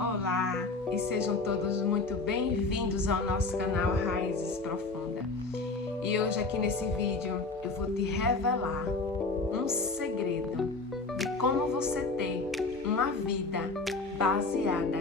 Olá e sejam todos muito bem-vindos ao nosso canal Raízes Profunda. E hoje aqui nesse vídeo eu vou te revelar um segredo de como você ter uma vida baseada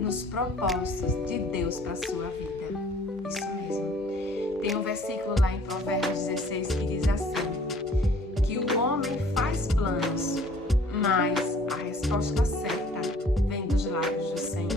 nos propósitos de Deus para a sua vida. Isso mesmo. Tem um versículo lá em Provérbios 16 que diz assim, que o homem faz planos, mas a resposta certa vem dos lábios do Senhor.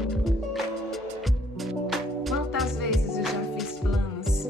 Quantas vezes eu já fiz planos,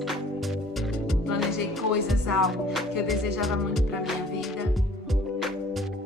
planejei coisas, algo que eu desejava muito para minha vida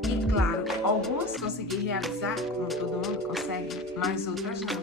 e claro, algumas consegui realizar, como todo mundo consegue, mas outras não.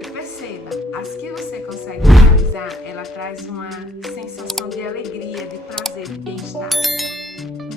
E perceba, as que você consegue realizar, ela traz uma sensação de alegria, de prazer, de bem-estar,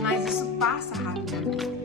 mas isso passa rapidamente.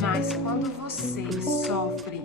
Mas quando você sofre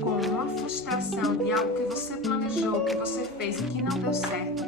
com uma frustração de algo que você planejou, que você fez e que não deu certo,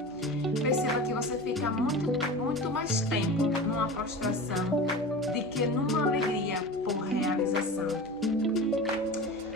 perceba que você fica muito mais tempo numa prostração do que numa alegria por realização.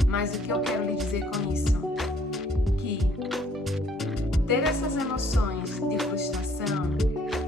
Mas o que eu quero lhe dizer com isso? Que ter essas emoções de frustração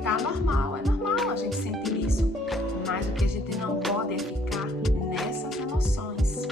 tá normal, é normal a gente sentir isso. Mas o que a gente não pode é ficar nessas emoções,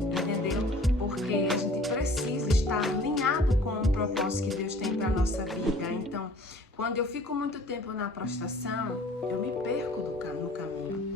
entendeu? Porque a gente precisa estar alinhado com o propósito que Deus tem para nossa vida. Então, quando eu fico muito tempo na prostração, eu me perco no caminho.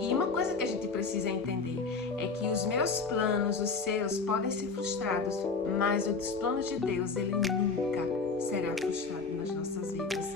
E uma coisa que a gente precisa entender é que os meus planos, os seus, podem ser frustrados, mas os planos de Deus, ele nunca será frustrado nas nossas vidas.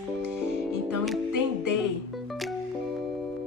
Então, entender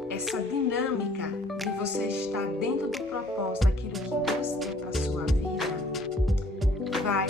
essa dinâmica de você estar dentro do propósito, daquilo que Deus quer para a sua vida, vai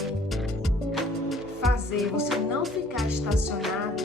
fazer você não ficar estacionado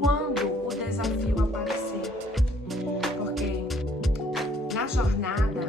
quando o desafio aparecer. Porque na jornada,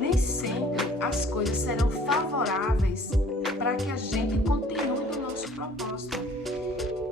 nem sempre as coisas serão favoráveis para que a gente continue no nosso propósito.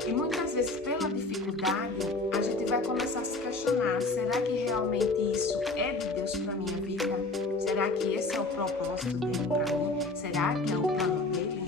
E muitas vezes, pela dificuldade, a gente vai começar a se questionar, será que realmente isso é de Deus para minha vida? Será que esse é o propósito dele para mim? Será que é o plano dele?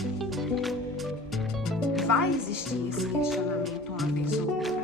Vai existir esse questionamento uma vez ou outra,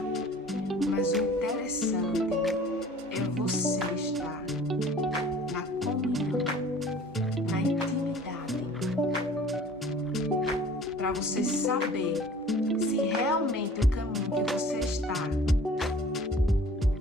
mas o interessante é você estar na comunhão, na intimidade, para você saber se realmente o caminho que você está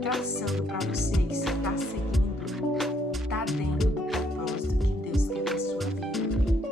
traçando para você, que você está seguindo, está dentro do propósito que Deus quer para a sua vida.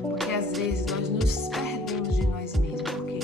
Porque às vezes nós nos perdemos de nós mesmos, porque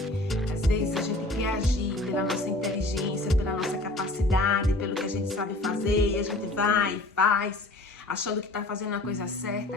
às vezes a gente quer agir pela nossa inteligência, pela nossa capacidade, pelo que a gente sabe fazer, e a gente vai e faz, achando que está fazendo a coisa certa,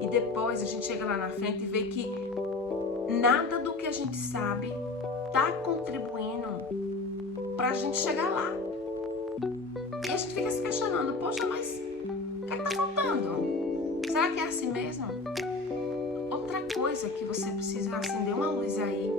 e depois a gente chega lá na frente e vê que nada do que a gente sabe está contribuindo para a gente chegar lá. E a gente fica se questionando, poxa, mas o que está faltando? Será que é assim mesmo? Outra coisa que você precisa acender uma luz aí,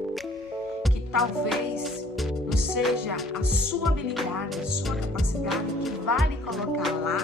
que talvez não seja a sua habilidade, a sua capacidade que vai lhe colocar lá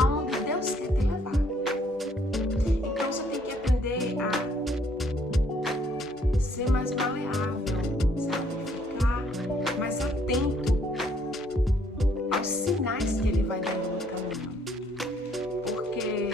aonde Deus quer te levar. Então você tem que aprender a ser mais maleável, sabe? Ficar mais atento aos sinais que ele vai dando no caminho. Porque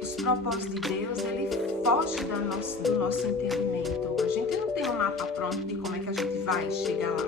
os propósitos de Deus, ele foge do nosso entendimento. A gente não tem um mapa pronto de como é que a gente vai chegar lá.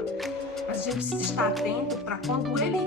Mas a gente precisa estar atento para quando ele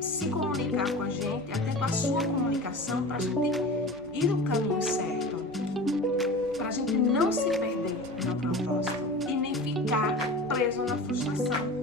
se comunicar com a gente, atento à sua comunicação, para a gente ir no caminho certo. Para a gente não se perder no propósito e nem ficar preso na frustração.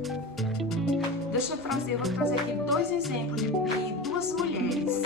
Eu vou trazer aqui dois exemplos de duas mulheres,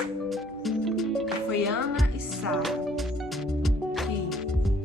que foi Ana e Sara, que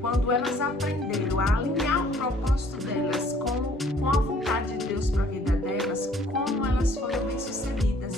quando elas aprenderam a alinhar o propósito delas com a vontade de Deus para a vida delas, como elas foram bem-sucedidas.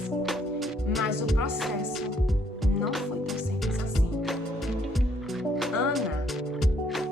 Mas o processo não foi tão simples assim. Ana,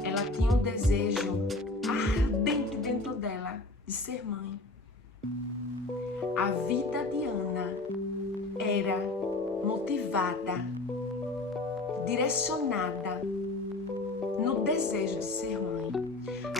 ela tinha um desejo ardente dentro dela de ser mãe. A vida de Ana era motivada direcionada no desejo de ser mãe.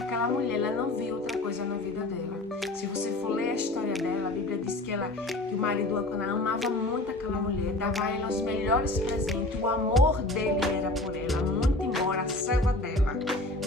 Aquela mulher, ela não viu outra coisa na vida dela. Se você for ler a história dela, a Bíblia diz que o marido Elcana amava muito aquela mulher, dava a ela os melhores presentes, o amor dele era por ela, muito embora a serva dela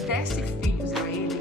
desse filhos a ele,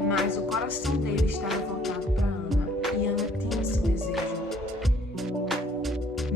mas o coração dele estava voltado para Ana, e Ana tinha esse desejo.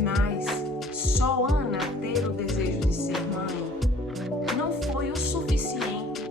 Mas só Ana ter o desejo de ser mãe não foi o suficiente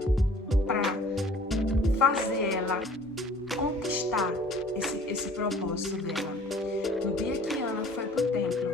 para fazer ela conquistar esse propósito dela. No dia que Ana foi para o templo,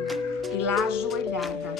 e lá ajoelhada,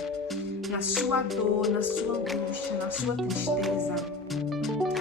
na sua dor, na sua angústia, na sua tristeza,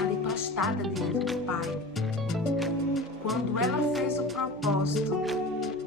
ali prostrada diante do Pai, quando ela fez o propósito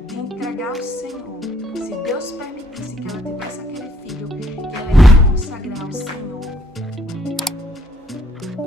de entregar ao Senhor, se Deus permitisse que ela tivesse aquele filho, que ela ia consagrar ao Senhor, o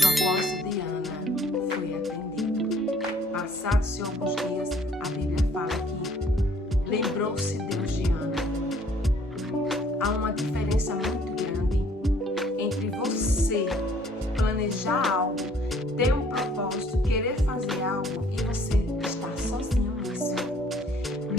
propósito de Ana foi atendido. Passados-se alguns dias, a Bíblia fala que lembrou-se Deus de Ana. Há uma diferença muito grande entre você planejar algo, ter um propósito, querer fazer algo e você estar sozinho nisso.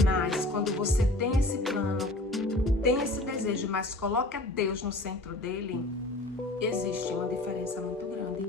Mas quando você tem esse plano, tem esse desejo, mas coloca Deus no centro dele, existe uma diferença muito grande.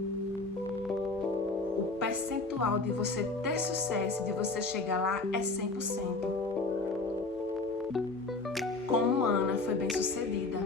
O percentual de você ter sucesso, de você chegar lá, é 100%. Como Ana foi bem sucedida,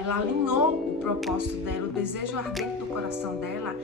ela alinhou o propósito dela, o desejo ardente do coração dela,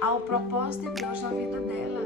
ao propósito de Deus na vida dela.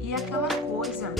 E aquela coisa,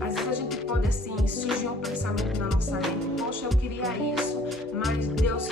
às vezes a gente pode assim, surgir um pensamento na nossa mente, poxa, eu queria isso, mas Deus,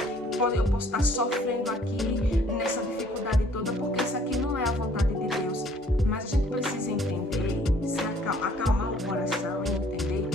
eu posso estar sofrendo aqui, nessa dificuldade toda, porque isso aqui não é a vontade de Deus. Mas a gente precisa entender, se acalmar o coração e entender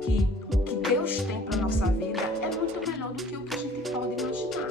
que o que Deus tem para nossa vida é muito melhor do que o que a gente pode imaginar.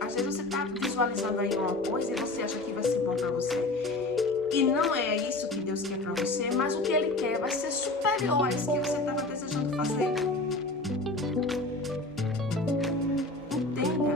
Às vezes você está visualizando aí uma coisa e você acha que vai ser bom para você. E não é isso que Deus quer para você, mas o que Ele quer vai ser superior a isso que você estava desejando fazer. Entenda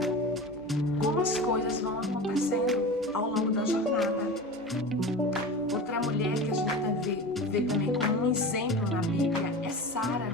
como as coisas vão acontecendo ao longo da jornada. Outra mulher que a gente vê também como um exemplo na Bíblia é Sara,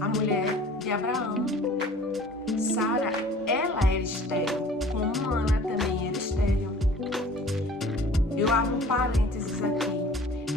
a mulher de Abraão. Sara, ela era estéril, como Ana também era estéril. Eu abro um parênteses aqui.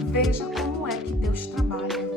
Veja como é que Deus trabalha.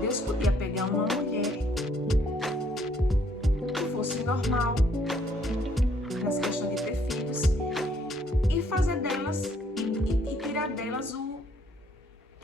Deus podia pegar uma mulher que fosse normal nessa questão de ter filhos e fazer delas e tirar delas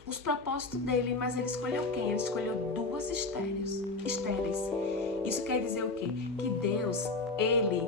os propósitos dele, mas ele escolheu quem? Ele escolheu duas estéreis. Isso quer dizer o quê? Que Deus, ele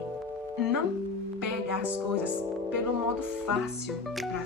não pega as coisas pelo modo fácil para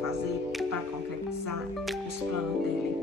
fazer, para concretizar os planos dele.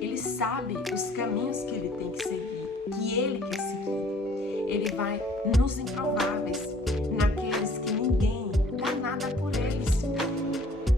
Ele sabe os caminhos que ele tem que seguir, que ele quer seguir. Ele vai nos improváveis, naqueles que ninguém dá nada por eles.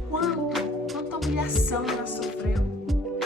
Quanta humilhação ela sofreu,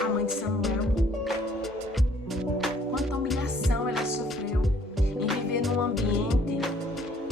a mãe de Samuel. Quanta humilhação ela sofreu em viver num ambiente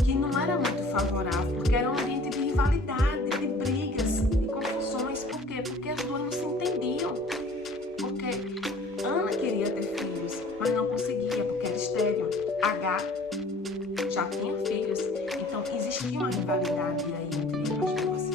que não era muito favorável, porque era um ambiente de rivalidade, de brigas, de confusões. Por quê? Porque as duas não se entendiam. Porque Ana queria ter filhos, mas não conseguia, porque era estéril. Agar já tinha filhos, então existia uma rivalidade aí entre as duas.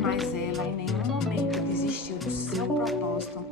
Mas ela em nenhum momento desistiu do seu propósito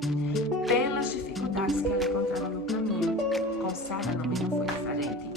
pelas dificuldades que ela encontrava no caminho. Com Sara também não foi diferente.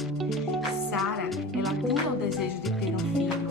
Sara, ela tinha o desejo de ter um filho.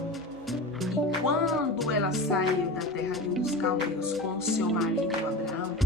E quando ela saiu da terra dos caldeus com o seu marido Abraão,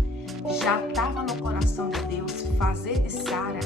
já estava no coração de Deus fazer de Sara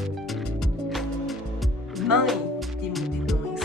mãe de multidões.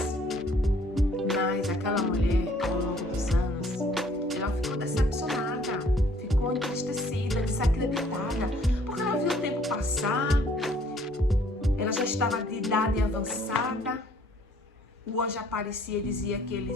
Mas aquela mulher, ao longo dos anos, ela ficou decepcionada, ficou entristecida, desacreditada, porque ela viu o tempo passar, ela já estava de idade avançada. O anjo aparecia e dizia que ele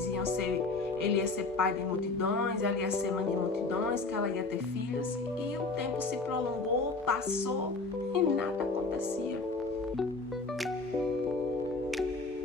ia ser pai de multidões, ela ia ser mãe de multidões, que ela ia ter filhos. E o tempo se prolongou, passou e nada acontecia.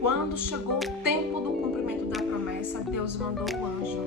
quando chegou o tempo do cumprimento da promessa, Deus mandou o anjo.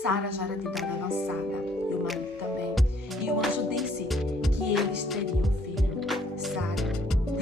Sara já era de idade avançada e o marido também. E o anjo disse que eles teriam um filho. Sara,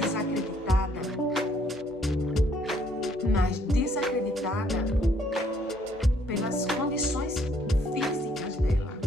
desacreditada, mas desacreditada pelas condições físicas dela.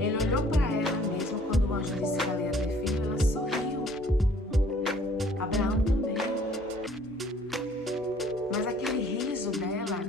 Ele olhou para ela mesmo quando o anjo disse que ela ia ter filho, ela sorriu. Abraão também. Mas aquele riso dela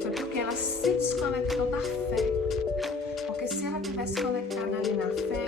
foi porque ela se desconectou da fé. Porque se ela tivesse conectada ali na fé,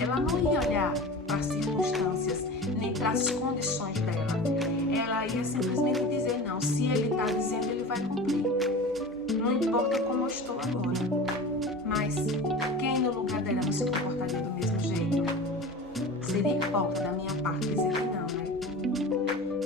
ela não ia olhar para as circunstâncias, nem para as condições dela. Ela ia simplesmente dizer, não, se ele está dizendo, ele vai cumprir. Não importa como eu estou agora. Mas quem no lugar dela não se comportaria do mesmo jeito? Seria hipócrita da minha parte dizer que não, né?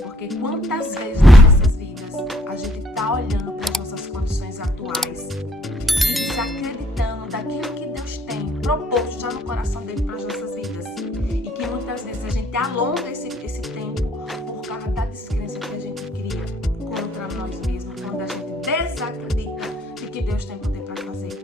Porque quantas vezes nas nossas vidas a gente está olhando para as nossas condições atuais e desacreditando daquilo que Deus tem proposto já no coração dele para as nossas vidas. E que muitas vezes a gente alonga esse tempo por causa da descrença que a gente cria contra nós mesmos, quando a gente desacredita de que Deus tem poder para fazer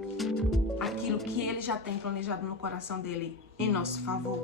aquilo que ele já tem planejado no coração dele em nosso favor.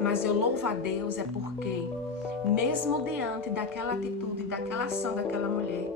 Mas eu louvo a Deus é porque, mesmo diante daquela atitude, daquela ação daquela mulher,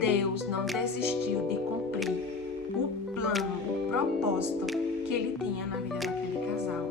Deus não desistiu de cumprir o plano, o propósito que ele tinha na vida daquele casal.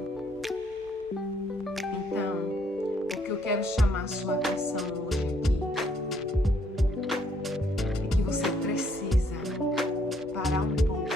Então, o que eu quero chamar a sua atenção hoje aqui é que você precisa parar um pouco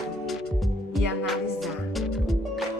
e analisar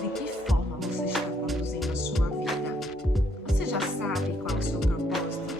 de que forma você está conduzindo a sua vida. Você já sabe qual é o seu propósito?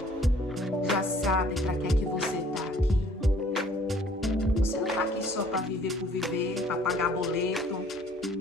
Já sabe para que é que você está aqui? Você não está aqui só para viver por viver, para pagar boleto,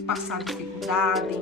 passar dificuldade,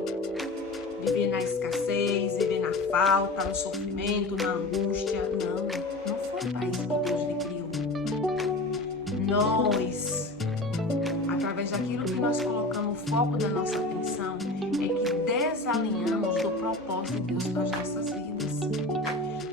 viver na escassez, viver na falta, no sofrimento, na angústia. Não foi para isso que Deus lhe criou. Nós, através daquilo que nós colocamos o foco da nossa atenção, é que desalinhamos do propósito de Deus para as nossas vidas.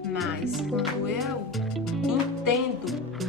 Mas quando eu entendo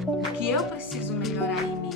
o que eu preciso melhorar em mim,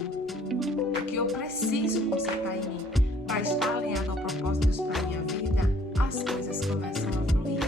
o que eu preciso consertar em mim, para estar alinhado ao propósito de Deus para a minha vida, as coisas começam a fluir.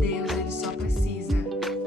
Deus, ele só precisa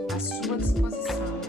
da sua disposição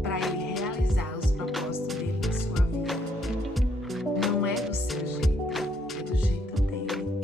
para ele realizar os propósitos dele na sua vida. Não é do seu jeito, é do jeito dele.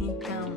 Então,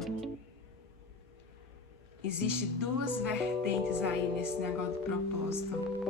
existe duas vertentes aí nesse negócio de propósito.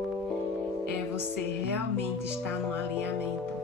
É você realmente estar no alinhamento.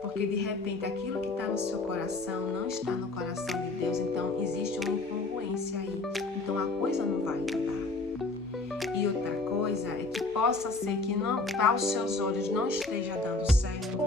Porque de repente aquilo que está no seu coração não está no coração de Deus, então existe uma incongruência aí. Então a coisa não vai andar. E outra coisa é que possa ser que não, aos seus olhos não esteja dando certo,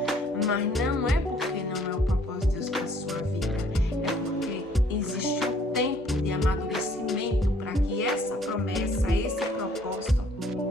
mas não é porque não é o propósito de Deus para a sua vida. É porque existe um tempo de amadurecimento para que essa promessa, esse propósito,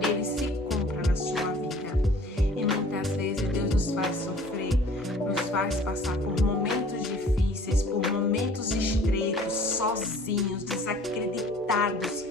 ele se cumpra na sua vida. E muitas vezes Deus nos faz sofrer, nos faz passar por momentos difíceis, por momentos estreitos, sozinhos, desacreditados,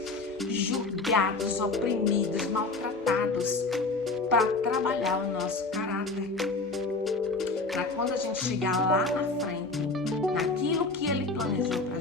julgados, oprimidos, maltratados, para trabalhar o nosso caráter. Para quando a gente chegar lá na frente, naquilo que Ele planejou para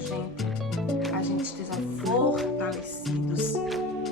a gente esteja fortalecidos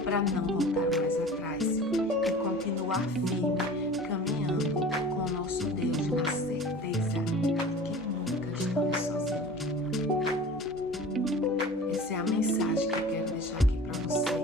para não voltar mais atrás e continuar firme, caminhando com o nosso Deus na certeza de que nunca estamos sozinhos. Essa é a mensagem que eu quero deixar aqui para você.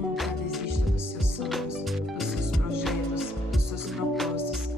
Nunca desista dos seus sonhos, dos seus projetos, dos seus propósitos,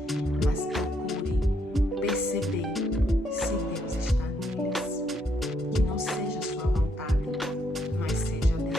mas procure perceber se Deus está neles. Que não seja a sua vontade, mas seja dele.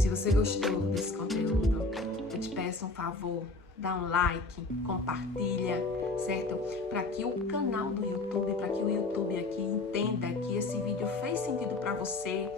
Se você gostou desse conteúdo, eu te peço um favor, dá um like, compartilha, certo? Para que o canal do YouTube, para que o YouTube aqui entenda que esse vídeo fez sentido para você,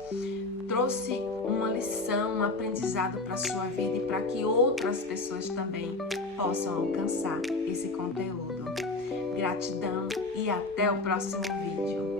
trouxe uma lição, um aprendizado para a sua vida e para que outras pessoas também possam alcançar esse conteúdo. Gratidão e até o próximo vídeo.